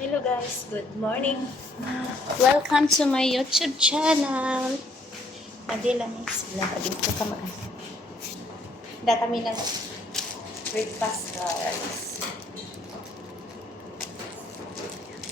Hello guys, good morning. Welcome to my YouTube channel. Adela Mix sila dito ka mag. Hindi kami nag breakfast guys.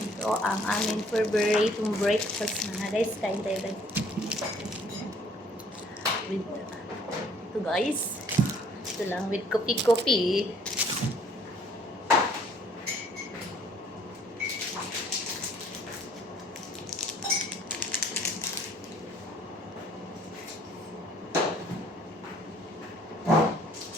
Ito ang aming favorite breakfast mga guys. Kain tayo guys. Ito guys. Ito lang with kopi-kopi.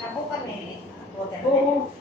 Nabukan eh. Oo.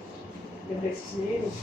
Yung beses na yun.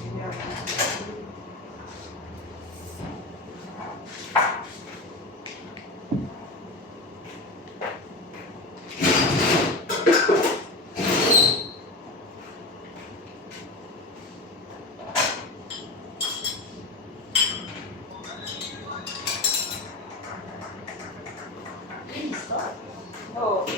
Oo.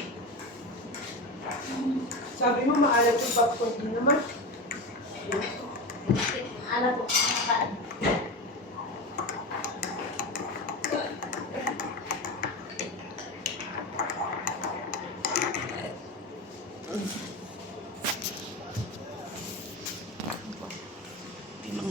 Sabi mo maalat yung popcorn din naman. Alam ko, saan?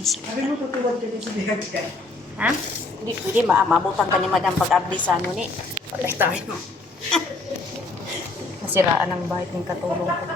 Sabi mo tutuwad ka din sa bihag ka. Ha? Hindi pwede, mabutan ka ni Madam pag-abdi sa ano ni. Patay tayo. Nasiraan ang bahay ng katulong ko.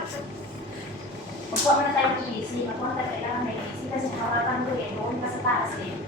Magkuha mo na tayo ng easy. Magkuha na tayo kailangan ng easy kasi makakatan ko eh. Doon ka sa taas eh.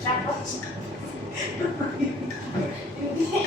Tapos, hindi.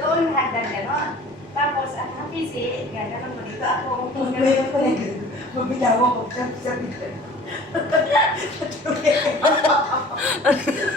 Doon hagdan gano'n. Tapos, ang easy, gano'n mo dito ako. Mamaya pa lang. Mabilawa ko. Sabi ka.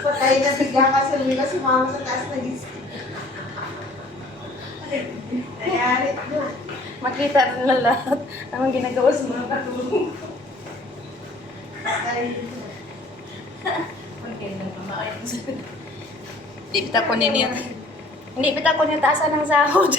Patay na bigla ka sa lumila sumama sa taas na gising. Nangyari na. Makita nila lahat ang ginagawa sa mga katulong ko. Patay na. Okay lang naman. Hindi kita ko niya. Hindi kita ko niya taasan ng sahod.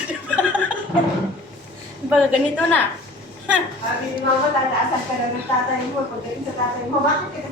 Baga ganito na. Sabi ni Mama, tataasan ka na ng tatay mo. Pagdating sa tatay mo, bakit kita